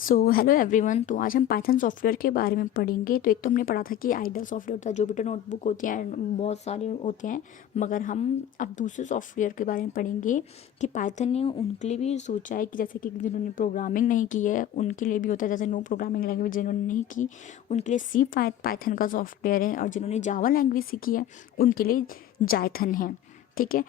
So hello everyone. तो आज हम पाइथन सॉफ्टवेयर के बारे में पढ़ेंगे। तो एक तो हमने पढ़ा था कि आइडल सॉफ्टवेयर होता है, जुपिटर नोटबुक होती है, बहुत सारे होते हैं। मगर हम अब दूसरे सॉफ्टवेयर के बारे में पढ़ेंगे कि पाइथन ने उनके लिए भी सोचा है कि जैसे कि जिन्होंने प्रोग्रामिंग नहीं की है उनके लिए भी होता है, जैसे नो प्रोग्रामिंग लैंग्वेज जिन्होंने नहीं की उनके लिए सी पाइथन का सॉफ्टवेयर है, और जिन्होंने जावा लैंग्वेज सीखी है उनके लिए जाइथन है। ठीक है।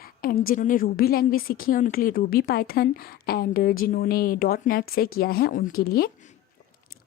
एंड जिन्होंने रूबी लैंग्वेज सीखी है उनके लिए रूबी पाइथन, एंड जिन्होंने डॉट नेट से किया है उनके लिए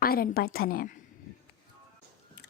आयरन पाइथन है।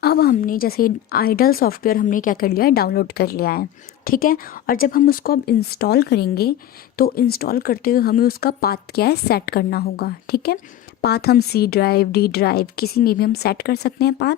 अब हमने जैसे आइडल सॉफ्टवेयर हमने क्या कर लिया है, डाउनलोड कर लिया है। ठीक है। और जब हम उसको अब इंस्टॉल करेंगे तो इंस्टॉल करते हुए हमें उसका पाथ क्या है, सेट करना होगा। ठीक है। पाथ हम सी ड्राइव, डी ड्राइव, किसी में भी हम सेट कर सकते हैं पाथ।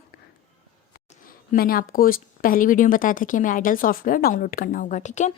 मैंने आपको इस पहली वीडियो में बताया था कि हमें आइडल सॉफ्टवेयर डाउनलोड करना होगा। ठीक है।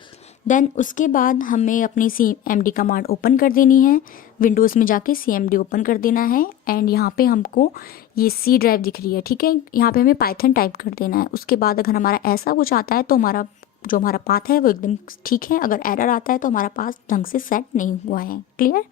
देन उसके बाद हमें अपनी CMD कमांड ओपन कर देनी है। विंडोज़ में जाके CMD ओपन कर देना है, एंड यहाँ पे हमको ये सी ड्राइव दिख रही है। ठीक है। यहाँ पे हमें पाइथन टाइप कर देना है। उसके बाद अगर हमारा ऐसा कुछ आता है तो हमारा पाथ है वो एकदम ठीक है। अगर एरर आता है तो हमारा पाथ ढंग से सेट नहीं हुआ है। क्लियर।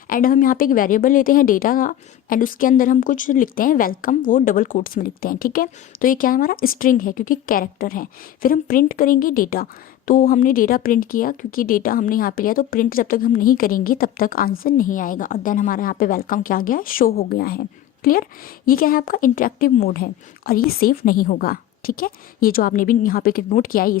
एंड हम यहाँ पे एक वेरिएबल लेते हैं डेटा का, एंड उसके अंदर हम कुछ लिखते हैं वेलकम, वो डबल कोट्स में लिखते हैं। ठीक है। तो ये क्या है, हमारा स्ट्रिंग है क्योंकि कैरेक्टर है। फिर हम प्रिंट करेंगे डेटा। तो हमने डेटा प्रिंट किया क्योंकि डेटा हमने यहाँ पे लिया, तो प्रिंट जब तक हम नहीं करेंगे तब तक आंसर नहीं आएगा। और देन हमारा यहाँ पे वेलकम क्या आ गया, शो हो गया है। क्लियर। ये क्या है, आपका इंटरेक्टिव मोड है और ये सेव नहीं होगा। ठीक है। ये जो आपने भी यहाँ पे नोट किया है ये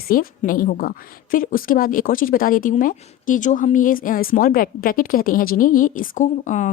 सेव नहीं होगा। फिर उसके बाद एक और चीज़ बता देती हूँ मैं कि जो हम ये स्मॉल ब्रैकेट कहते हैं जिन्हें, ये इसको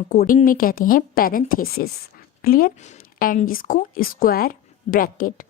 कोडिंग में कहते हैं पैरेंथेसिस। क्लियर। एंड इसको स्क्वायर ब्रैकेट।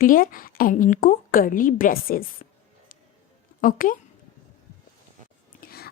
क्लियर। एंड इनको कर्ली ब्रेसेस। ओके।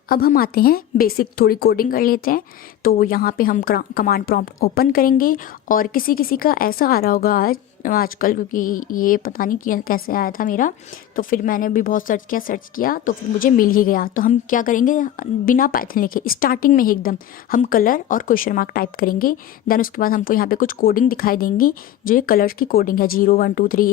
अब हम आते हैं बेसिक थोड़ी कोडिंग कर लेते हैं। तो यहाँ पे हम कमांड प्रॉम्प्ट ओपन करेंगे, और किसी किसी का ऐसा आ रहा होगा आजकल, क्योंकि ये पता नहीं कैसे आया था मेरा, तो फिर मैंने भी बहुत सर्च किया तो फिर मुझे मिल ही गया। तो हम क्या करेंगे, बिना पाइथन लिखे स्टार्टिंग में ही एकदम हम कलर और क्वेश्चन मार्क टाइप करेंगे। देन उसके बाद हमको यहाँ पे कुछ कोडिंग दिखाई देंगी, जो ये कलर्स की कोडिंग है, 0 1 2 3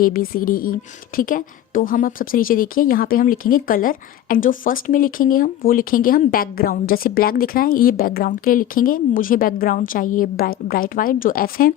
ABCDE। ठीक है। तो हम अब सबसे नीचे देखिए, यहाँ पे हम लिखेंगे कलर, एंड जो फर्स्ट में लिखेंगे हम वो लिखेंगे हम बैकग्राउंड। जैसे ब्लैक दिख रहा है ये बैकग्राउंड के लिए लिखेंगे, मुझे बैकग्राउंड चाहिए ब्राइट वाइट जो F है।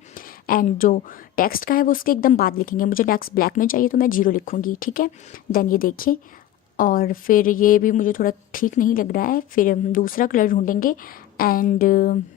एंड जो टेक्स्ट का है वो उसके एकदम बाद लिखेंगे, मुझे टेक्स्ट ब्लैक में चाहिए तो मैं 0 लिखूँगी। ठीक है। देन ये देखिए, और फिर ये भी मुझे थोड़ा ठीक नहीं लग रहा है, फिर हम दूसरा कलर ढूंढेंगे। एंड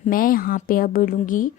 मैं यहाँ पे अब लूँगी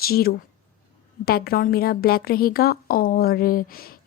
0। बैकग्राउंड मेरा ब्लैक रहेगा और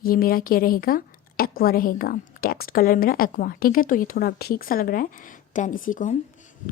ये मेरा क्या रहेगा, एक्वा रहेगा। टेक्स्ट कलर मेरा एक्वा। ठीक है। तो ये थोड़ा ठीक सा लग रहा है। देन इसी को हम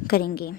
करेंगे।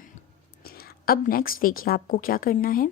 अब नेक्स्ट देखिए आपको क्या करना है।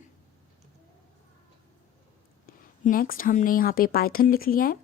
नेक्स्ट हमने यहाँ पे पाइथन लिख लिया है,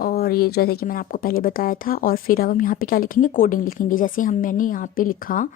और ये जैसे कि मैंने आपको पहले बताया था। और फिर अब हम यहाँ पे क्या लिखेंगे, कोडिंग लिखेंगे। जैसे मैंने यहाँ पे लिखा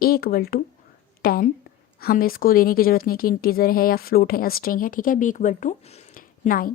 A = 10। हमें इसको देने की ज़रूरत नहीं कि इंटीजर है या फ्लोट है या स्ट्रिंग है। ठीक है। B = 9।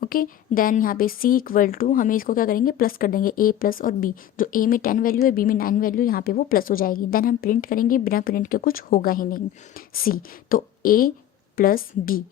ओके। देन यहाँ पे C = हमें इसको क्या करेंगे, प्लस कर देंगे A प्लस और B। जो A में 10 वैल्यू है, B में 9 वैल्यू, यहाँ पे वो प्लस हो जाएगी। देन हम प्रिंट करेंगे, बिना प्रिंट के कुछ होगा ही नहीं। C तो A + B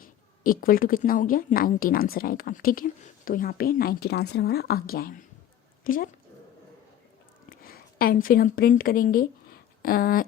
= कितना हो गया, 19 आंसर आएगा। ठीक है। तो यहाँ पे 19 आंसर हमारा आ गया है। क्लियर। एंड फिर हम प्रिंट करेंगे।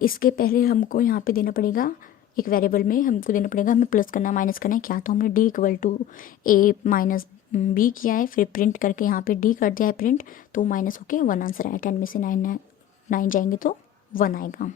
इसके पहले हमको यहाँ पे देना पड़ेगा, एक वेरिएबल में हमको देना पड़ेगा, हमें प्लस करना माइनस करना है क्या। तो हमने D = A - B किया है, फिर प्रिंट करके यहाँ पे D कर दिया है प्रिंट, तो माइनस होके 1 आंसर आया। 10 में से 9 जाएंगे तो 1 आएगा।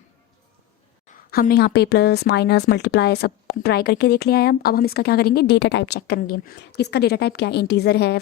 हमने यहाँ पे प्लस माइनस मल्टीप्लाई सब ट्राई करके देख लिया है। अब हम इसका क्या करेंगे, डेटा टाइप चेक करेंगे। इसका डेटा टाइप क्या है, इंटीजर है,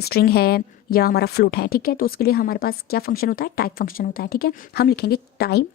स्ट्रिंग है, या हमारा फ्लोट है। ठीक है। तो उसके लिए हमारे पास क्या फंक्शन होता है, टाइप फंक्शन होता है। ठीक है। हम लिखेंगे टाइप,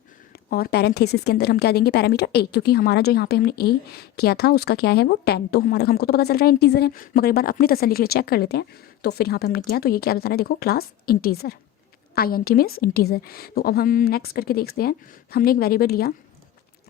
और पैरेंथेसिस के अंदर हम क्या देंगे, पैरामीटर A, क्योंकि हमारा जो यहाँ पे हमने A किया था उसका क्या है, वो 10। तो हमको तो पता चल रहा है इंटीजर है, मगर एक बार अपनी तसल्ली के लिए चेक कर लेते हैं। तो फिर यहाँ पे हमने किया तो ये क्या बता रहा है, देखो class integer, INT means integer. तो अब हम नेक्स्ट करके देखते हैं। हमने एक वेरिएबल लिया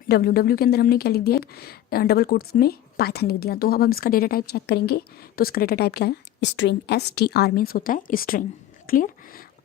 W के अंदर हमने क्या लिख दिया, डबल कोट्स में पाइथन लिख दिया। तो अब हम इसका डेटा टाइप चेक करेंगे। तो इसका डेटा टाइप क्या है, स्ट्रिंग, STR मीन्स होता है स्ट्रिंग। क्लियर।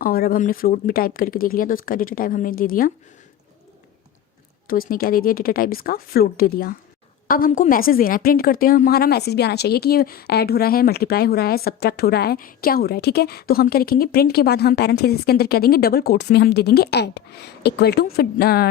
और अब हमने फ्लोट भी टाइप करके देख लिया, तो उसका डेटा टाइप हमने दे दिया। तो इसने क्या दे दिया, डेटा टाइप इसका फ्लोट दे दिया। अब हमको मैसेज देना है, प्रिंट करते हैं हमारा मैसेज भी आना चाहिए कि ये ऐड हो रहा है, मल्टीप्लाई हो रहा है, सब्ट्रैक्ट हो रहा है, क्या हो रहा है, ठीक है। तो हम क्या लिखेंगे, प्रिंट के बाद हम पैरेंथेसिस के अंदर क्या देंगे, डबल कोट्स में हम दे देंगे ऐड इक्वल टू, फिर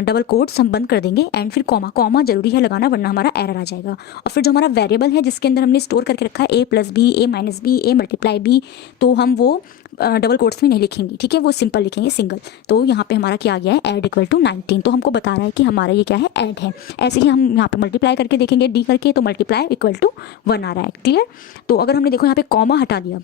डबल कोट्स हम बंद कर देंगे एंड फिर कॉमा, कॉमा जरूरी है लगाना वरना हमारा एरर आ जाएगा। और फिर जो हमारा वेरिएबल है जिसके अंदर हमने स्टोर करके रखा है a+b, a-b, a multiply b, तो हम वो डबल कोट्स में नहीं लिखेंगे, ठीक है, वो सिंपल लिखेंगे सिंगल। तो यहाँ पे हमारा क्या आ गया है, ऐड इक्वल टू 19, तो हमको बता रहा है कि हमारा ये क्या है, ऐड है। ऐसे ही हम यहाँ पे मल्टीप्लाई करके देखेंगे डी करके, तो मल्टीप्लाई इक्वल टू 1 आ रहा है, क्लियर। तो अगर हमने देखो यहाँ पे कॉमा हटा दिया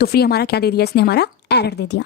तो फिर हमारा क्या दे दिया, इसने हमारा एरर दे दिया।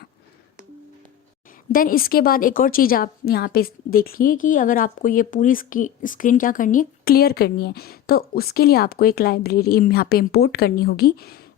देन इसके बाद एक और चीज़ आप यहाँ पे देखिए कि अगर आपको ये पूरी स्क्रीन क्या करनी है, क्लियर करनी है, तो उसके लिए आपको एक लाइब्रेरी यहाँ पे इंपोर्ट करनी होगी,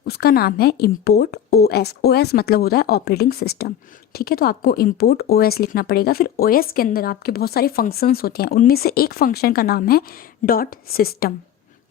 उसका नाम है इंपोर्ट ओएस। ओएस मतलब होता है ऑपरेटिंग सिस्टम, ठीक है। तो आपको इंपोर्ट ओएस लिखना पड़ेगा। फिर ओएस के अंदर आपके बहुत सारे फंक्शंस होते हैं, उनमें से एक फंक्शन का नाम है डॉट सिस्टम,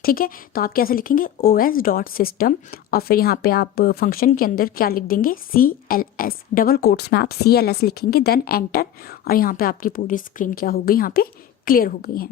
ठीक है। तो आप कैसे लिखेंगे, ओएस डॉट सिस्टम, और फिर यहाँ पे आप फंक्शन के अंदर क्या लिख देंगे, CLS, डबल कोट्स में आप CLS लिखेंगे, देन एंटर, और यहाँ पे आपकी पूरी स्क्रीन क्या हो गई, यहाँ पे क्लियर हो गई है।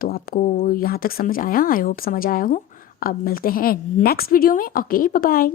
तो आपको यहाँ तक समझ आया, आई होप समझ आया हो। अब मिलते हैं नेक्स्ट वीडियो में, ओके बाय बाय।